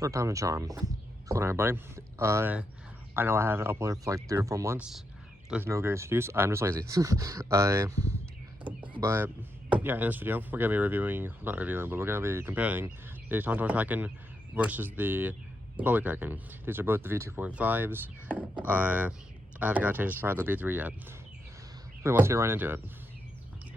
Third time the charm. What's going on, everybody? I know I haven't uploaded for like 3 or 4 months. There's no good excuse. I'm just lazy. uh, but yeah, in this video, we're gonna be reviewing, not reviewing, but we're gonna be comparing the Tanto Kraken versus the Bowie Kraken. These are both the V2.5s. I haven't got a chance to try the V3 yet. So let's get right into it.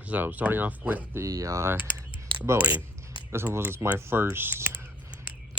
So, starting off with the Bowie. This one was my first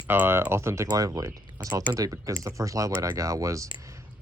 authentic live blade. I saw authentic because the first live blade I got was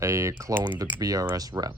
a cloned BRS rep.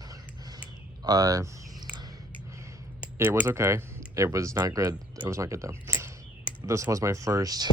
It was okay. It was not good. It was not good though. This was my first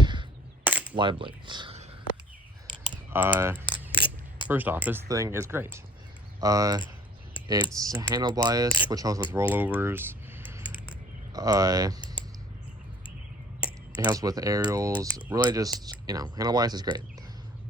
live blade. First off, this thing is great. It's handle bias, which helps with rollovers. It helps with aerials. Really, just handle bias is great.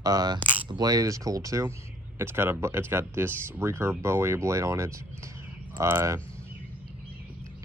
The blade is cool too. It's got this recurve Bowie blade on it,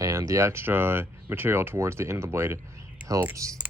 and the extra material towards the end of the blade helps.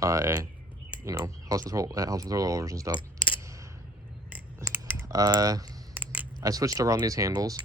Helps with rollovers and stuff. I switched around these handles.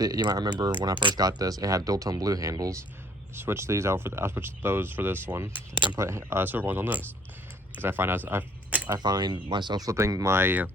You might remember when I first got this, it had built-in blue handles. Switched these out I switched those for this one and put silver ones on this because I find myself flipping my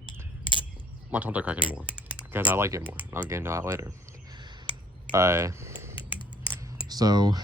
Tanto Kraken more because I like it more. I'll get into that later. So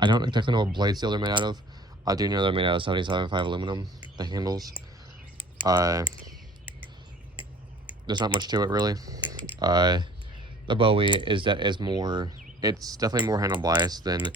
I don't exactly know what blade steel they're made out of. I do know they're made out of 77.5 aluminum. The handles. There's not much to it really. The Bowie is more. It's definitely more handle bias than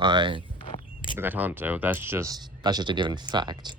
the Tanto. That's just a given fact,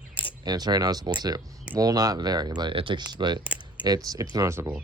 and it's very noticeable too. Well, not very, but it's noticeable.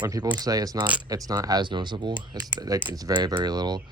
When people say it's not as noticeable, it's very, very little.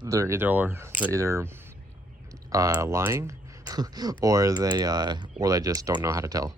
They're either lying, or they just don't know how to tell.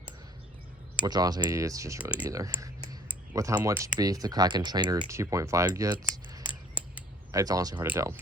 Which honestly, it's just really either. With how much beef the Kraken Trainer 2.5 gets, it's honestly hard to tell.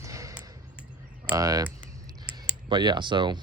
But yeah, so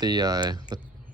the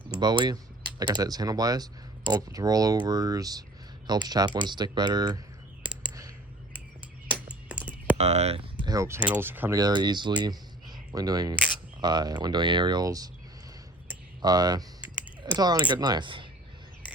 Bowie, like I said, it's handle bias, helps with rollovers, helps chaplains stick better. It helps handles come together easily when doing aerials. It's all around a good knife.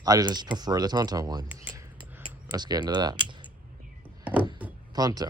I just prefer the Tanto one. Let's get into that. Tanto.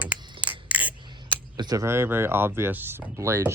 It's a very, very obvious blade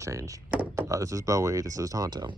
change. This is Bowie, this is Tanto.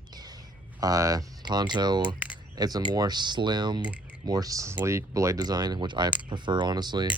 Tanto, it's a more slim, more sleek blade design, which I prefer, honestly.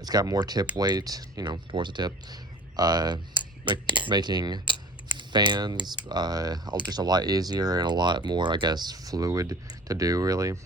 It's got more tip weight, towards the tip, making fans just a lot easier and a lot more, I guess, fluid to do, really.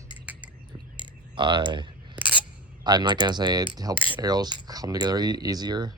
I'm not gonna say it helps aerials come together easier,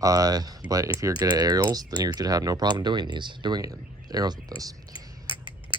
but if you're good at aerials, then you should have no problem doing aerials with this.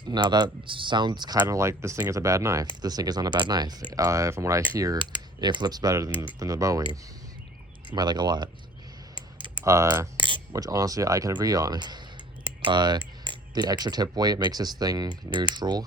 Now that sounds kind of like this thing is a bad knife. This thing is not a bad knife. From what I hear, it flips better than the Bowie by like a lot. Which honestly I can agree on. The extra tip weight makes this thing neutral.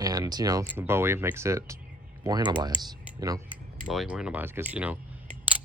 And the Bowie makes it more handle bias. Bowie more handle bias because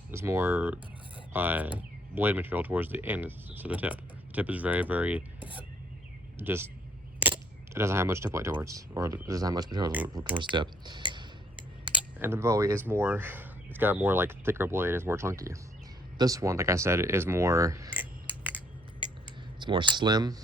there's more blade material towards the end to the tip. The tip is very, very it doesn't have much tip weight towards, or it doesn't have much material towards the tip. And the Bowie is more, it's got more like thicker blade, it's more chunky. This one, like I said, is more, it's more slim,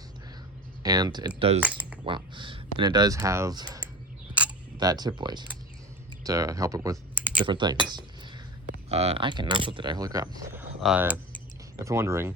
and it does have that tip weight to help it with different things. I cannot flip today, holy crap. If you're wondering,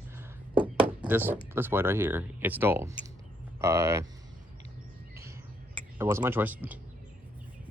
this blade right here, it's dull. It wasn't my choice,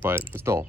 but it's dull.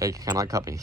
It cannot cut me.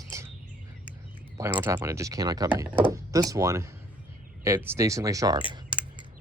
Final tap on it, just cannot cut me. This one, it's decently sharp.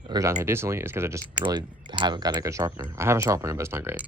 The reason I say decently is because I just really haven't got a good sharpener. I have a sharpener, but it's not great.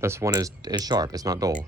This one is sharp, it's not dull.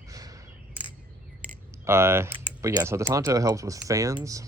But yeah, so the Tanto helps with fans.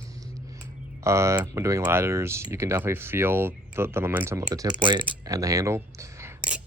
when doing ladders, you can definitely feel the momentum of the tip weight and the handle.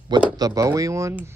With the Bowie one,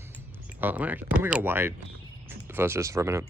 I'm gonna go wide for this just for a minute.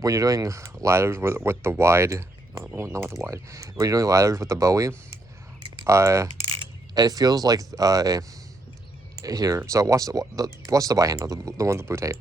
When you're doing ladders with the wide, not with the wide, when you're doing ladders with the Bowie, it feels like here. So watch the Y handle, the one with the blue tape.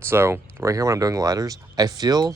So right here when I'm doing the ladders, I feel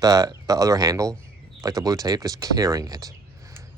that the other handle, like the blue tape, just carrying it.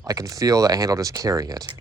I can feel that handle just carrying it,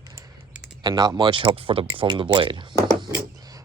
and not much help from the blade.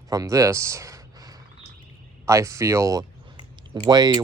From this, I feel way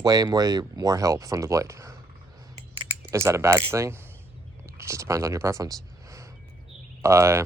more help from the blade. Is that a bad thing? It just depends on your preference. I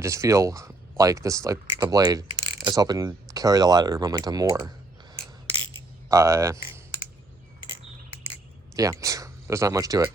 just feel like the blade is helping carry the ladder momentum more. Yeah, there's not much to it.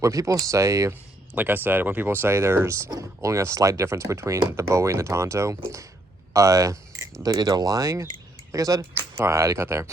When people say, like I said, when people say there's only a slight difference between the Bowie and the Tanto, they're either lying, like I said. Sorry, I had to cut there.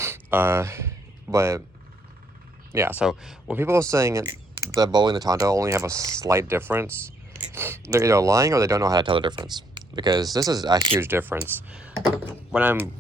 But yeah, so when people are saying the Bowie and the Tanto only have a slight difference, they're either lying or they don't know how to tell the difference. Because this is a huge difference. When I'm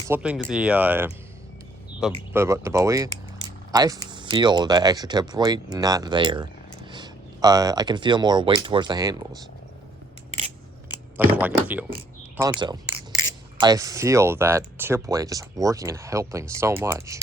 flipping the Bowie, I feel that extra tip weight not there. I can feel more weight towards the handles. That's what I can feel. Tanto, I feel that tip weight just working and helping so much.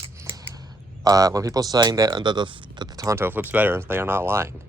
When people saying that the Tanto flips better, they are not lying.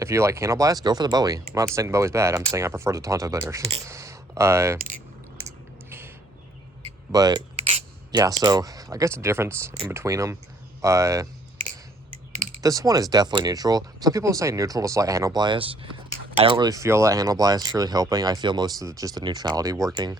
If you like handle blast, go for the Bowie. I'm not saying the Bowie's bad. I'm saying I prefer the Tanto better. But yeah, so I guess the difference in between them. This one is definitely neutral. Some people say neutral with slight handle bias. I don't really feel that handle bias really helping. I feel most of just the neutrality working.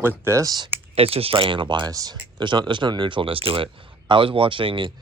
With this, it's just straight handle bias. There's no neutralness to it. I was watching,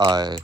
I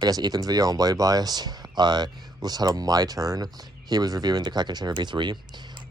guess Ethan's video on blade bias. Was titled My Turn. He was reviewing the Kraken Trainer V3, which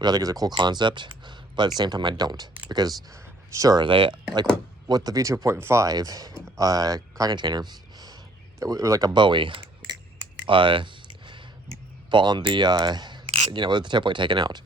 I think is a cool concept, but at the same time I don't, because sure, they like with the V2.5 Kraken Trainer, it was like a Bowie, but on the with the tip weight taken out.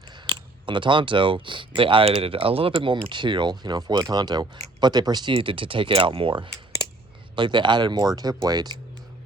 On the Tanto, they added a little bit more material, for the Tanto, but they proceeded to take it out more. Like, they added more tip weight,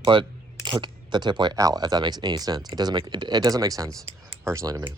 but took the tip weight out, if that makes any sense. It doesn't make sense, personally, to me.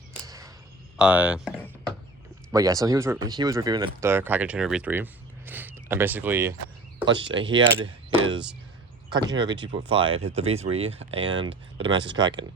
But yeah, so he was reviewing the Kraken Trainer V3, and basically, he had his Kraken Trainer V2.5, the V3, and the Damascus Kraken.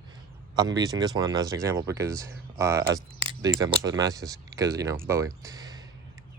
I'm gonna be using this one as an example because, as the example for the Damascus, because, Bowie.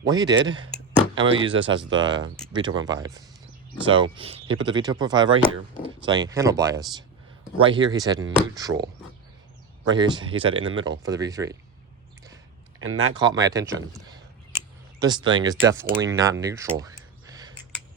What he did, I'm gonna use this as the V2.5. So, he put the V2.5 right here, saying handle bias. Right here, he said neutral. Right here, he said in the middle for the V3. And that caught my attention. This thing is definitely not neutral.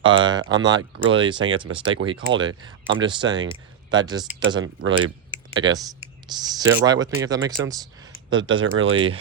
I'm not really saying it's a mistake what he called it. I'm just saying that just doesn't really, I guess, sit right with me, if that makes sense. That doesn't really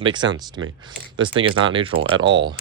make sense to me. This thing is not neutral at all.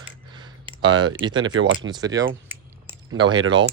Ethan, if you're watching this video, no hate at all.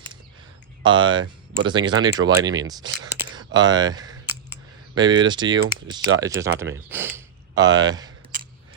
But this thing is not neutral by any means. Maybe it is to you. It's just not to me.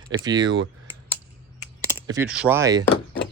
If you try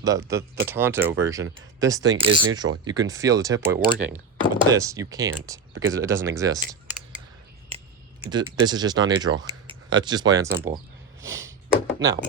the Tanto version, this thing is neutral. You can feel the tip weight working. With this, you can't, because it doesn't exist. This is just not neutral. That's just plain and simple. Now,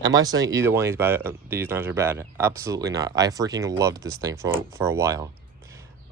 am I saying either one of these knives are bad? Absolutely not. I freaking loved this thing for a while.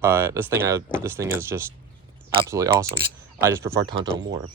This thing is just absolutely awesome. I just prefer Tanto more.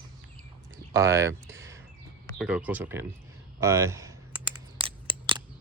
Let me go close-up cam. I'm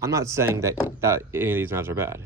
not saying that any of these knives are bad.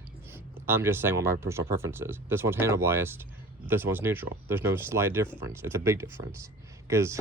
I'm just saying what my personal preference is. This one's handle biased. This one's neutral. There's no slight difference. It's a big difference. Because,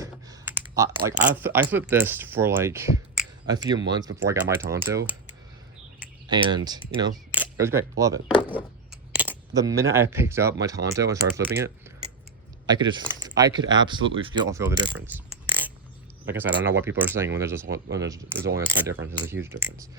I flipped this for like a few months before I got my Tanto, and it was great. Love it. The minute I picked up my Tanto and started flipping it, I could absolutely feel the difference. Like I said, I don't know what people are saying when there's only a slight difference. There's a huge difference.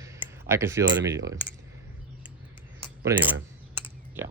I could feel it immediately. But anyway, yeah.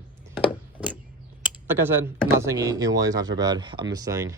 like I said, I'm not saying either one is not so bad. I'm just saying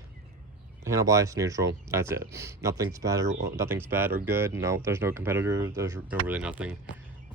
handle bias neutral. That's it. Nothing's bad or good. No, there's no competitor. There's no really nothing.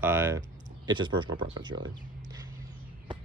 It's just personal preference, really.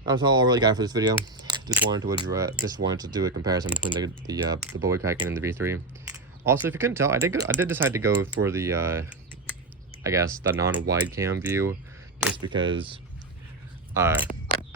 That's all I really got for this video. Just wanted to do a comparison between the Bowie Kraken and the V3. Also, if you couldn't tell, I did decide to go for the I guess the non-wide cam view, just because I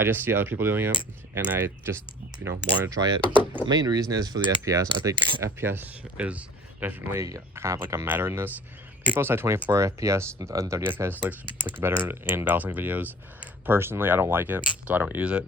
just see other people doing it, and I just wanted to try it. The main reason is for the FPS. I think FPS is definitely kind of like a matter in this. People say 24 FPS and 30 FPS looks better in balancing videos. Personally, I don't like it, so I don't use it.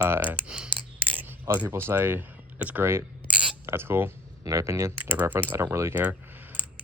Other people say it's great. That's cool. In their opinion, their preference. I don't really care.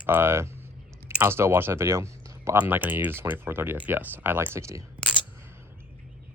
I'll still watch that video, but I'm not going to use 24, 30 FPS. I like 60.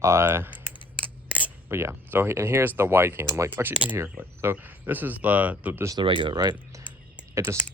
But yeah. So and here's the wide cam. Like actually here. So this is the regular, right? It just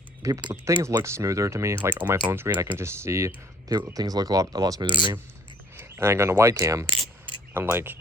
things look smoother to me. Like on my phone screen, I can just see things look a lot smoother to me. And I go to wide cam, I'm like,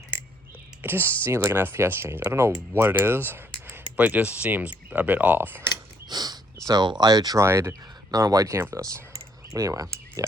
it just seems like an FPS change. I don't know what it is, but it just seems a bit off. So I tried non-wide cam for this. But anyway, yeah.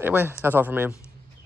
Anyway, that's all for me.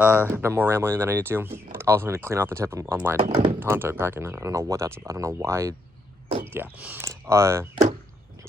I've done more rambling than I need to. I also need to clean out the tip on my Tanto Kraken. I don't know what that's. I don't know why. Yeah.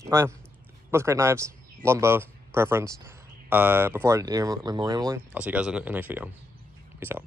Anyway, both great knives. Love them both. Preference. Before I do more rambling, I'll see you guys in the next video. Peace out.